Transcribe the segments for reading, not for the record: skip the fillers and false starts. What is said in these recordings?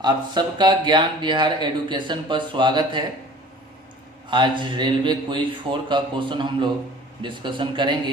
आप सबका ज्ञान विहार एडुकेशन पर स्वागत है। आज रेलवे क्विज 4 का क्वेश्चन हम लोग डिस्कशन करेंगे।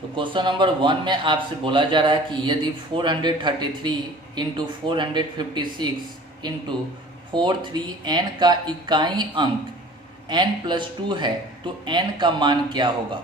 तो क्वेश्चन नंबर 1 में आपसे बोला जा रहा है कि यदि 433 इंटू 456 इंटू 43n का इकाई अंक n+2 है तो n का मान क्या होगा।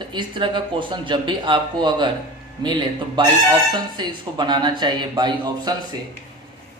तो इस तरह का क्वेश्चन जब भी आपको अगर मिले तो बाई ऑप्शन से इसको बनाना चाहिए। बाई ऑप्शन से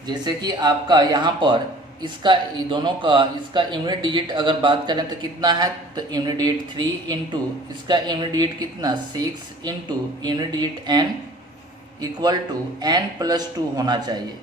जैसे कि आपका यहाँ पर इसका दोनों का इसका यूनिट डिजिट अगर बात करें तो कितना है, तो यूनिट डिजिट 3 इंटू इसका यूनिट डिजिट कितना 6 into unit digit n equal to n+2 होना चाहिए।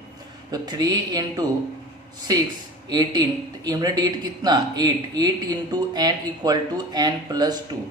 तो 3 इंटू 6 18, यूनिट डिजिट कितना 8 into n equal to n+2।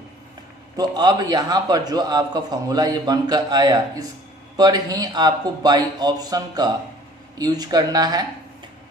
तो अब यहाँ पर जो आपका फॉर्मूला ये बनकर आया इस पर ही आपको बाई ऑप्शन का यूज करना है।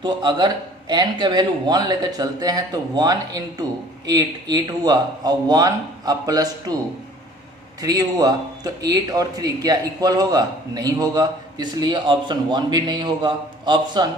तो अगर n का वैल्यू 1 लेकर चलते हैं तो 1 इंटू 8 हुआ और 1 प्लस 2 3 हुआ, तो 8 और 3 क्या इक्वल होगा, नहीं होगा, इसलिए ऑप्शन 1 भी नहीं होगा। ऑप्शन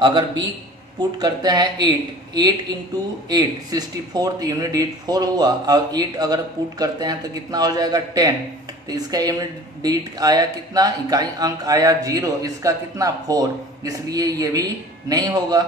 अगर बी पुट करते हैं 8 इंटू 8 64, यूनिट डिजिट 4 हुआ और 8 अगर पुट करते हैं तो कितना हो जाएगा 10। तो इसका यूनिट डिजिट आया कितना, इकाई अंक आया 0, इसका कितना 4, इसलिए ये भी नहीं होगा।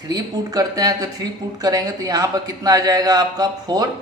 3 पुट करते हैं तो 3 पुट करेंगे तो यहाँ पर कितना आ जाएगा आपका 4,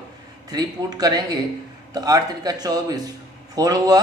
3 पुट करेंगे तो 8 3 का 24 4 हुआ।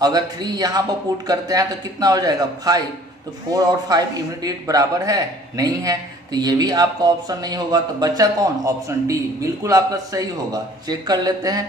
अगर 3 यहाँ पर पुट करते हैं तो कितना हो जाएगा 5, तो 4 और 5 यूनिट डिजिट बराबर है, नहीं है, तो ये भी आपका ऑप्शन नहीं होगा। तो बचा कौन, ऑप्शन डी बिल्कुल आपका सही होगा। चेक कर लेते हैं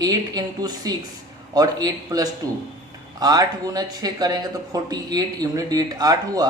8 इंटू 6 और 8+2, 8 गुने 6 करेंगे तो 48, यूनिट डिजिट 8 हुआ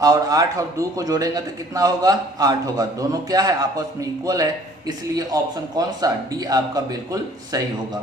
और 8 और 2 को जोड़ेंगे तो कितना होगा 8 होगा। दोनों क्या है आपस में इक्वल है, इसलिए ऑप्शन कौन सा, डी आपका बिल्कुल सही होगा।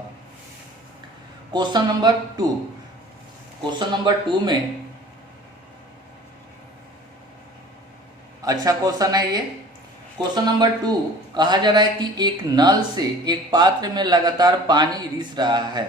क्वेश्चन नंबर 2, क्वेश्चन नंबर 2 में अच्छा क्वेश्चन है ये। क्वेश्चन नंबर 2 कहा जा रहा है कि एक नल से एक पात्र में लगातार पानी रिस रहा है।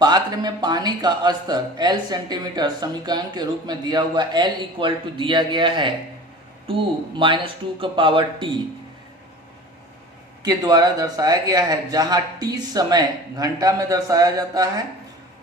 पात्र में पानी का स्तर L सेंटीमीटर समीकरण के रूप में दिया हुआ L इक्वल टू दिया गया है 2 - 2 का पावर t के द्वारा दर्शाया गया है, जहां t समय घंटा में दर्शाया जाता है।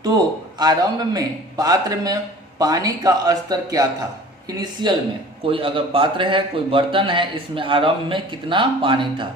तो आरंभ में पात्र में पानी का स्तर क्या था, इनिशियल में कोई अगर पात्र है कोई बर्तन है इसमें आरंभ में कितना पानी था।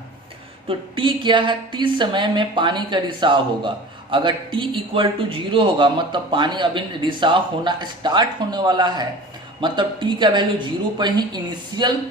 तो t क्या है, t समय में पानी का रिसाव होगा। अगर t इक्वल टू 0 होगा मतलब पानी अभी रिसाव होना स्टार्ट होने वाला है, मतलब t का वैल्यू 0 पर ही इनिशियल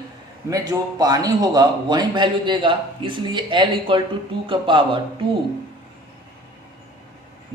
में जो पानी होगा वही वैल्यू देगा, इसलिए L इक्वल टू 2 का पावर 2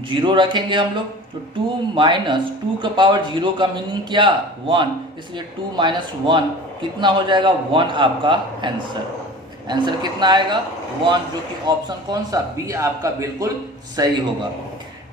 0 रखेंगे हम लोग। तो 2 - 2 का पावर 0 का मीनिंग क्या 1, इसलिए 2 - 1 कितना हो जाएगा 1 आपका आंसर। आंसर कितना आएगा 1, जो कि ऑप्शन कौन सा, बी आपका बिल्कुल सही होगा।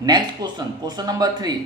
नेक्स्ट क्वेश्चन, क्वेश्चन नंबर 3,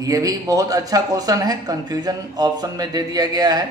ये भी बहुत अच्छा क्वेश्चन है, कंफ्यूजन ऑप्शन में दे दिया गया है।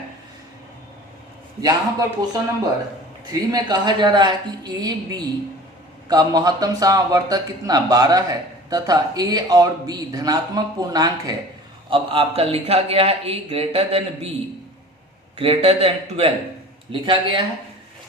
यहाँ पर क्वेश्चन नंबर 3 में कहा जा रहा है कि ए बी का महत्तम समावर्तक कितना 12 है तथा a और b धनात्मक पूर्णांक है। अब आपका लिखा गया है a greater than b greater than 12 लिखा गया है।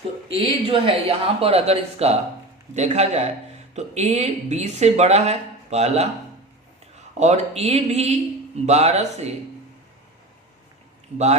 तो a जो है यहाँ पर अगर इसका देखा जाए तो a b से बड़ा है पहला, और a भी 12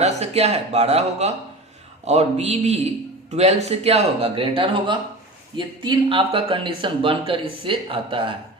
से क्या है 12 होगा, और b भी 12 से क्या होगा ग्रेटर होगा। ये 3 आपका कंडीशन बनकर इससे आता है।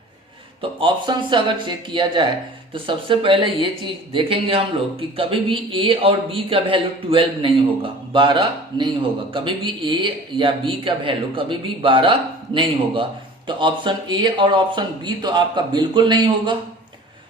तो ऑप्शन से अगर चेक किया जाए तो सबसे पहले ये चीज देखेंगे हम लोग कि कभी भी a और b का वैल्यू 12 नहीं होगा, 12 नहीं होगा, कभी भी a या b का वैल्यू कभी भी 12 नहीं होगा। तो ऑप्शन a और ऑप्शन b तो आपका बिल्कुल नहीं होगा।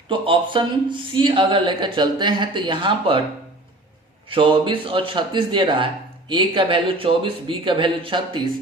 तो ऑप्शन c अगर लेकर चलते हैं तो यहाँ पर 24 और 36 दे रहा है, a का वैल्यू 24, b का वैल्यू 36,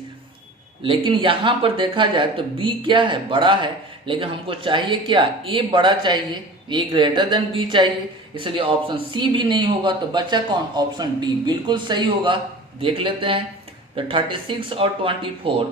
लेकिन यहाँ पर देखा जाए तो b क्या है बड़ा है, लेकिन हमको चाहिए क्या a बड़ा चाहिए, a ग्रेटर देन b चाहिए, इसलिए ऑप्शन सी भी नहीं होगा। तो बचा कौन, ऑप्शन डी बिल्कुल सही होगा। देख लेते हैं तो 36 और 24,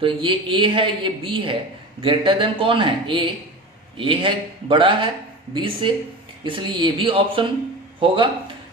तो ये a है ये b है, ग्रेटर देन कौन है a है बड़ा है b से, इसलिए ये भी ऑप्शन होगा।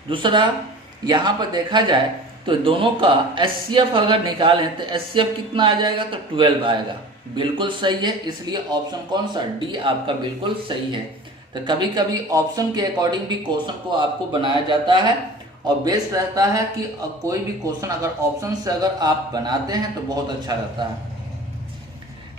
दूसरा यहाँ पर देखा जाए तो दोनों का HCF अगर निकालें तो HCF कितना आ जाएगा, तो 12 आएगा। बिल्कुल सही है, इसलिए ऑप्शन कौन सा, डी आपका बिल्कुल सही है। तो कभी कभी ऑप्शन के अकॉर्डिंग भी क्वेश्चन को आपको बनाया जाता है और बेस्ट रहता है कि कोई भी क्वेश्चन अगर ऑप्शन से अगर आप बनाते हैं तो बहुत अच्छा रहता है।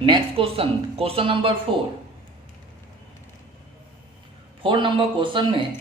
Next question, question number 4 number question में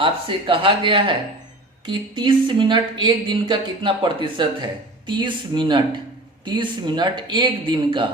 आपसे कहा गया है कि 30 मिनट एक दिन का कितना प्रतिशत है। 30 मिनट एक दिन का,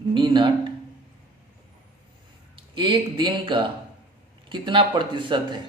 मिनट एक दिन का कितना प्रतिशत है।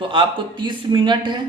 तो आपको 30 मिनट है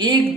एक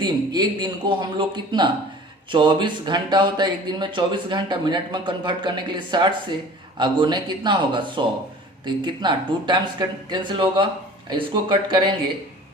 दिन को हम लोग कितना 24 घंटा होता है, एक दिन में 24 घंटा, मिनट में कन्वर्ट करने के लिए 60 से अगुने कितना होगा 100, तो कितना 2 टाइम्स कैंसिल होगा। इसको कट करेंगे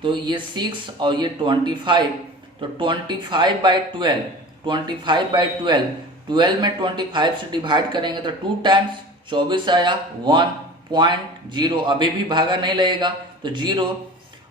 तो ये 6 और ये 25, तो 25/12, 12 में 25 से डिवाइड करेंगे तो 2 टाइम्स 24 आया 1.0, अभी भी भागा नहीं लगेगा तो 0।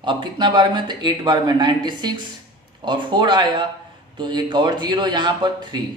अब कितना बार में, तो 8 बार में 96 और 4 आया तो एक और 0 यहाँ पर 3,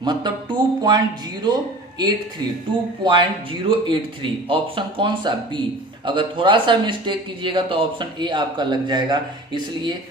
मतलब 2.083। ऑप्शन कौन सा, बी। अगर थोड़ा सा मिस्टेक कीजिएगा तो ऑप्शन ए आपका लग जाएगा, इसलिए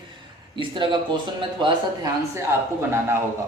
इस तरह का क्वेश्चन में थोड़ा सा ध्यान से आपको बनाना होगा।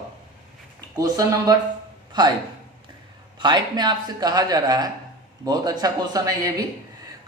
क्वेश्चन नंबर 5 में आपसे कहा जा रहा है, बहुत अच्छा क्वेश्चन है ये भी।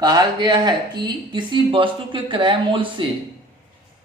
कहा गया है कि किसी वस्तु के क्रय मूल्य से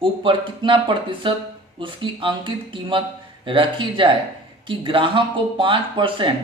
ऊपर कितना प्रतिशत उसकी अंकित कीमत रखी जाए कि ग्राहक को 5%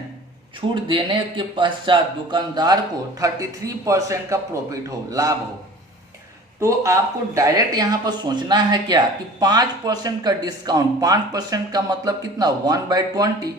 छूट देने के पश्चात दुकानदार को 33% का प्रॉफिट हो, लाभ हो। तो आपको डायरेक्ट यहाँ पर सोचना है क्या कि 5% का डिस्काउंट, 5% का मतलब कितना 1/20,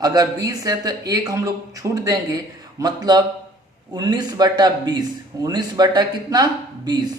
अगर 20 है तो एक हम लोग छूट देंगे, मतलब 19/20, 19 बटा कितना 20,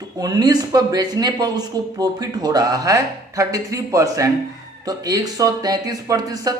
तो 19 पर बेचने पर उसको प्रॉफिट हो रहा है 33%, तो 133%,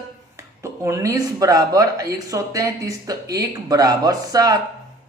तो 19 बराबर 133, तो 1 बराबर 7,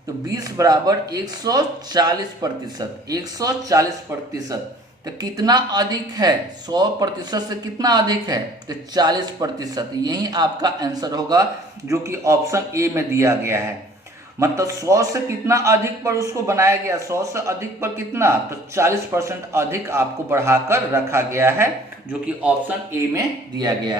तो 20 बराबर 140%, 140%। तो कितना अधिक है, 100% से कितना अधिक है, तो 40%। यही आपका आंसर होगा जो कि ऑप्शन ए में दिया गया है। मतलब 100 से कितना अधिक पर उसको बनाया गया, 100 से अधिक पर कितना, तो 40% अधिक आपको बढ़ाकर रखा गया है, जो कि ऑप्शन ए में दिया गया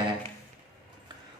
है।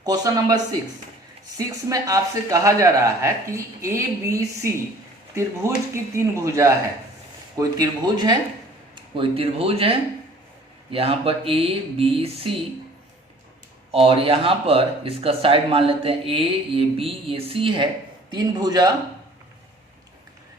क्वेश्चन नंबर 6 में आपसे कहा जा रहा है कि ABC त्रिभुज की 3 भुजा है। कोई त्रिभुज है यहाँ पर ABC, और यहाँ पर इसका साइड मान लेते हैं A, ये B, ये C है, 3 भुजा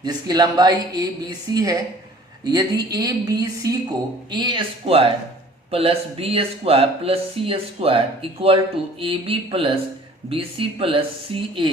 जिसकी लंबाई ABC है। यदि ABC को A² plus B² plus C² equal to AB plus BC plus CA,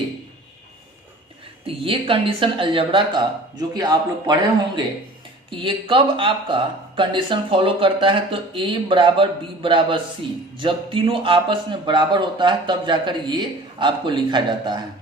तो ये कंडीशन अलजेब्रा का जो कि आप लोग पढ़े होंगे कि ये कब आपका कंडीशन फॉलो करता है, तो A बराबर B बराबर C, जब तीनों आपस में बराबर होता है तब जाकर ये आपको लिखा जाता है।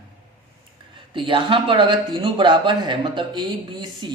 तो यहाँ पर अगर तीनों बराबर है मतलब ABC,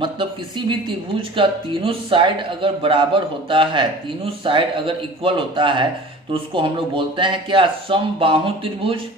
मतलब किसी भी त्रिभुज का तीनों साइड अगर बराबर होता है, तीनों साइड अगर इक्वल होता है, तो उसको हम लोग बोलते हैं क्या, समबाहु त्रिभुज,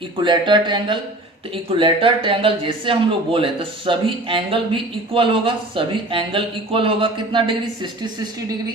इक्विलेटरल ट्रायंगल। तो इक्विलेटरल ट्रायंगल जैसे हम लोग बोले तो सभी एंगल भी इक्वल होगा, सभी एंगल इक्वल होगा कितना डिग्री, 60 डिग्री।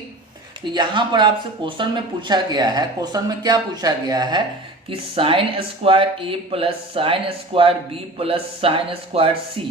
तो यहाँ पर आपसे क्वेश्चन में पूछा गया है, क्वेश्चन में क्या पूछा गया है कि sin² A plus sin² B plus sin² C,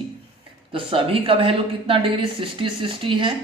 तो सभी का वैल्यू कितना डिग्री, 60 है।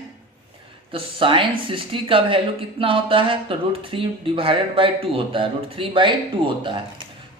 तो sin 60 का वैल्यू कितना होता है, तो √3 डिवाइडेड बाई 2 होता है, √3/2 होता है।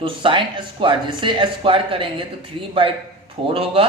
तो sin² जैसे स्क्वायर करेंगे तो 3/4 होगा,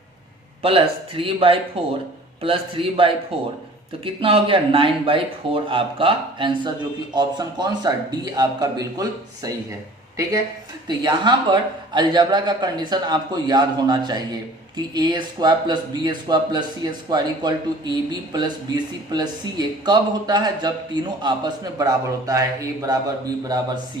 प्लस 3/4 प्लस 3/4, तो कितना हो गया 9/4 आपका आंसर, जो कि ऑप्शन कौन सा, डी आपका बिल्कुल सही है। ठीक है, तो यहाँ पर अलजेब्रा का कंडीशन आपको याद होना चाहिए कि A² plus B² plus C² equal to AB plus BC plus CA कब होता है, जब तीनों आपस में बराबर होता है, A बराबर B बराबर C।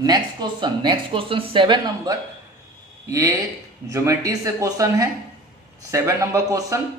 नेक्स्ट क्वेश्चन 7 नंबर, ये ज्योमेट्री से क्वेश्चन है। 7 नंबर क्वेश्चन।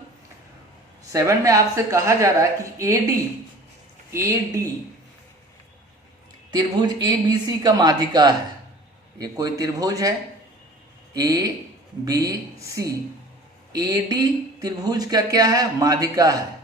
7 में आपसे कहा जा रहा है कि एडी त्रिभुज ABC का माध्यिका है। ये कोई त्रिभुज है ABC, एडी त्रिभुज का क्या है? माध्यिका है।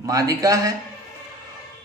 माध्यिका है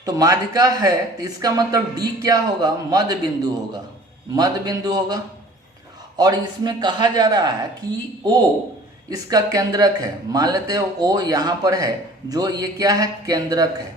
तो माध्यिका है तो इसका मतलब D क्या होगा? मध्य बिंदु होगा। मध्य बिंदु होगा। और इसमें कहा जा रहा है कि O इसका केंद्रक है। मान लेते हैं O यहाँ पर है, जो ये क्या है? केंद्रक है।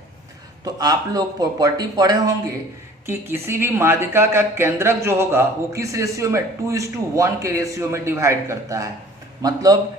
तो आप लोग प्रॉपर्टी पढ़े होंगे कि किसी भी माध्यिका का केंद्रक जो होगा वो किस रेशियो में? 2:1 के रेशियो में डिवाइड करता है। मतलब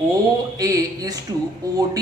OA इज टू OD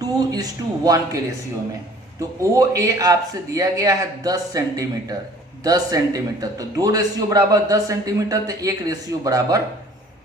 2:1 के रेशियो में। तो OA आपसे दिया गया है 10 सेंटीमीटर। 10 सेंटीमीटर तो 2 रेशियो बराबर 10 सेंटीमीटर, तो 1 रेशियो बराबर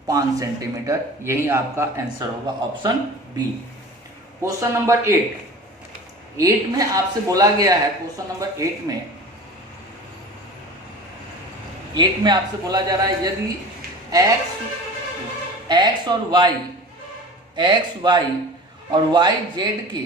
5 सेंटीमीटर। यही आपका आंसर होगा ऑप्शन बी। क्वेश्चन नंबर 8 में आपसे बोला गया है, क्वेश्चन नंबर 8 में आपसे बोला जा रहा है यदि x और y z के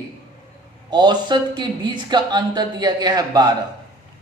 औसत के बीच का अंतर दिया गया है 12।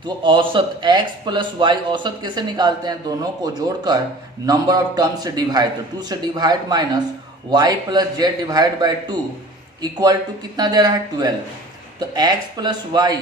तो औसत x प्लस y औसत कैसे निकालते हैं? दोनों को जोड़कर नंबर ऑफ टर्म से डिवाइड, तो 2 से divide minus y plus z divide by 2 equal to कितना दे रहा है? 12। तो x plus y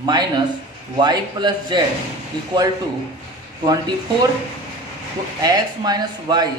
minus y plus z equal to 24। तो x minus y,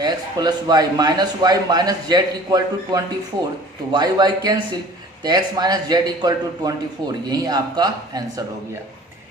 x plus y minus y minus z equal to 24। तो y cancel, तो x minus z equal to 24। यही आपका आंसर हो गया।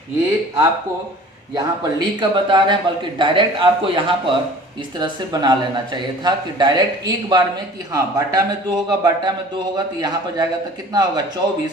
ये आपको यहाँ पर लिख कर बता रहे हैं, बल्कि डायरेक्ट आपको यहाँ पर इस तरह से बना लेना चाहिए था कि डायरेक्ट एक बार में कि हाँ बाटा में 2 होगा, बाटा में 2 होगा, तो यहाँ पर जाएगा तो कितना होगा? 24।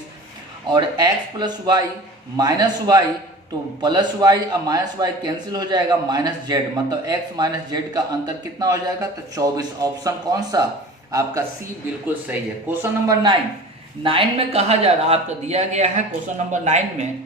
और x plus y minus y, तो प्लस वाई और माइनस वाई कैंसिल हो जाएगा, माइनस जेड, मतलब x माइनस जेड का अंतर कितना हो जाएगा? तो 24। ऑप्शन कौन सा? आपका सी बिल्कुल सही है। क्वेश्चन नंबर 9 में कहा जा रहा है, आपका दिया गया है क्वेश्चन नंबर 9 में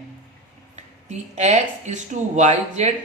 कि x is to y z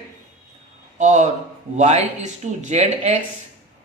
और y is to z x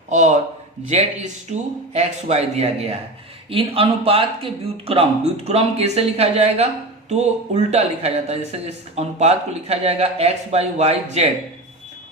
और z is to x y दिया गया है। इन अनुपात के व्युत्क्रम कैसे लिखा जाएगा? तो उल्टा लिखा जाता है। जैसे इस अनुपात को लिखा जाएगा x बाई वाई जेड,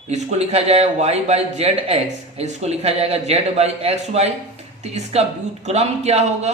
इसको लिखा जाएगा y बाई जेड एक्स, इसको लिखा जाएगा z बाई एक्स वाई। तो इसका व्युत्क्रम क्या होगा?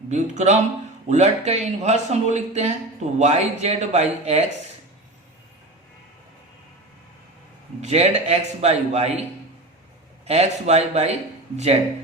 व्युत्क्रम उलट कर इन्वर्स हम लोग लिखते हैं, तो y z by x, z x by y, x y by z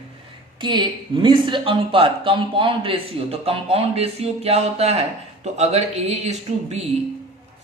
के मिश्र अनुपात, कंपाउंड रेशियो। तो कंपाउंड रेशियो क्या होता है? तो अगर a is to b,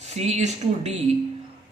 c is to d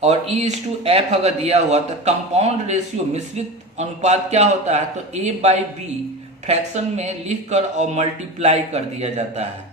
और e इज टू f अगर दिया हुआ, तो कंपाउंड रेशियो मिश्रित अनुपात क्या होता है? तो a बाई बी फ्रैक्शन में लिखकर और मल्टीप्लाई कर दिया जाता है,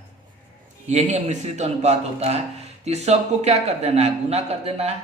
यही मिश्रित अनुपात होता है। तो इस सब को क्या कर देना है? गुना कर देना है।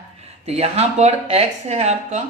तो यहाँ पर x है आपका,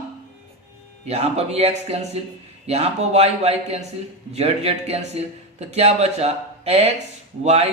यहाँ पर भी x कैंसिल, यहाँ पर y कैंसिल, z कैंसिल, तो क्या बचा? x y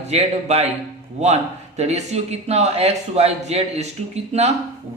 z by 1। तो रेशियो कितना हो? x y z is to कितना?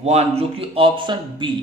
1, जो कि ऑप्शन बी।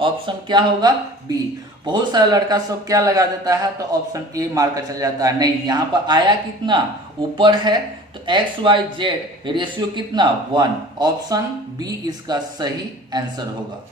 ऑप्शन क्या होगा? बी। बहुत सारा लड़का सब क्या लगा देता है? तो ऑप्शन ए मार कर चल जाता है। नहीं, यहाँ पर आया कितना? ऊपर है, तो x y z रेशियो कितना? 1। ऑप्शन बी इसका सही आंसर होगा।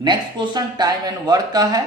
Next question time and work का है।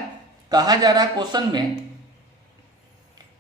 कहा जा रहा है क्वेश्चन में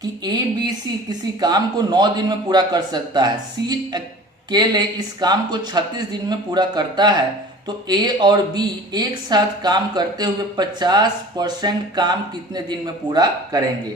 कि ABC किसी काम को 9 दिन में पूरा कर सकता है, C अकेले इस काम को 36 दिन में पूरा करता है, तो A और B एक साथ काम करते हुए 50% काम कितने दिन में पूरा करेंगे?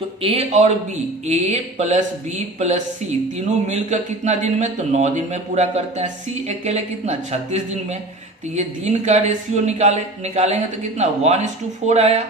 तो A और B, A plus B plus C तीनों मिलकर कितना दिन में? तो 9 दिन में पूरा करते हैं। C अकेले कितना? 36 दिन में। तो ये दिन का रेशियो निकालेंगे तो कितना? 1:4 आया।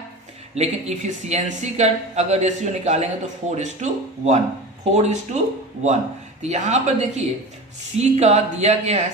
लेकिन इफिशियंसी का अगर रेशियो निकालेंगे तो 4:1, 4:1। तो यहाँ पर देखिए C का दिया गया है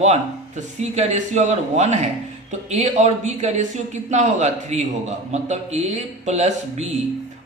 1, तो C का रेशियो अगर 1 है तो A और B का रेशियो कितना होगा? 3 होगा। मतलब A प्लस B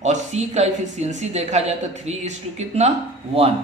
और C का इफिशियंसी देखा जाए तो 3:1।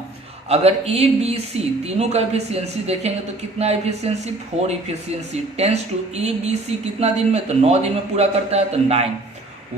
अगर ए बी सी तीनों का एफिशिएंसी देखेंगे तो कितना efficiency 4 efficiency tends to A B C कितना दिन में, तो 9 दिन में पूरा करता है तो 9।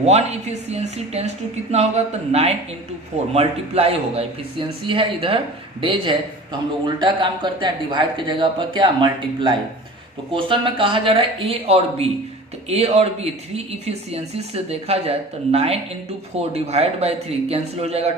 1 एफिशिएंसी टेंस टू कितना होगा, तो 9 इंटू 4 मल्टीप्लाई होगा। एफिशिएंसी है इधर डेज है तो हम लोग उल्टा काम करते हैं, डिवाइड की जगह पर क्या मल्टीप्लाई। तो क्वेश्चन में कहा जा रहा है ए और बी, तो ए और बी 3 इफिशियंसी से देखा जाए तो 9 इंटू 4 डिवाइड बाई 3 कैंसिल हो जाएगा,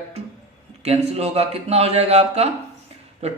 कैंसिल होगा, कितना हो जाएगा आपका, तो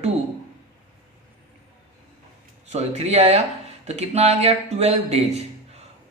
3 आया, तो कितना आ गया 12 डेज।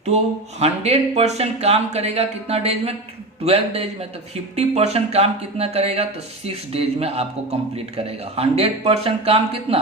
तो 100% काम करेगा कितना डेज में, 12 डेज में। तो 50% काम कितना करेगा, तो 6 डेज में आपको कंप्लीट करेगा। 100% काम कितना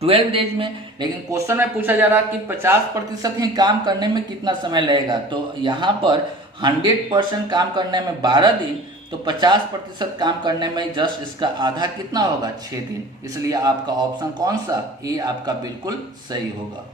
12 डेज में। लेकिन क्वेश्चन में पूछा जा रहा है कि 50% ही काम करने में कितना समय लगेगा, तो यहाँ पर 100% काम करने में 12 दिन, तो 50% काम करने में जस्ट इसका आधा कितना होगा 6 दिन। इसलिए आपका ऑप्शन कौन सा, ए आपका बिल्कुल सही होगा।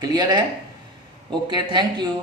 क्लियर है? Okay, thank you.